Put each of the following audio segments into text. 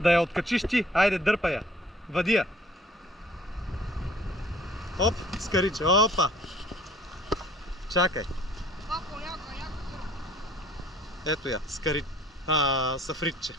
Да я откачиш ти. Айде, дърпай я. Вади я. Оп, скариче. Опа. Чакай. Ето я, сафритче.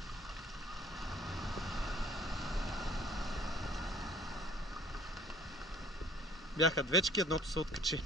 Бяха двечки, едното се откачи.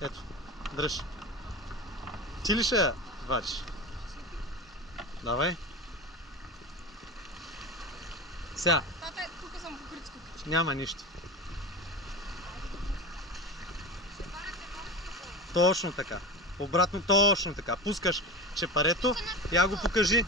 Ето, дръж. Ти ли ще я вадиш? Давай. Сега. Тата, тук съм покрит с кукички. Няма нищо. Точно така. Обратно точно така. Пускаш чепарето. Я го покажи.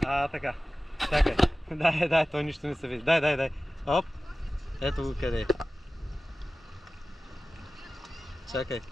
Така. Чакай. Дай, той нищо не се вижда. Дай. Оп. Ето го къде е.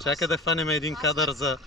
Чакай да хванем един кадър за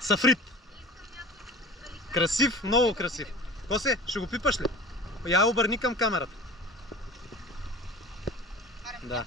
сафрит. Красив, много красив. Косе, ще го пипаш ли? Я обърни към камерата. Да.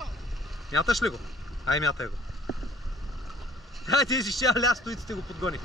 Мяташ ли го? Ай, мятай го. Ай, тези ще лястойците го подгони.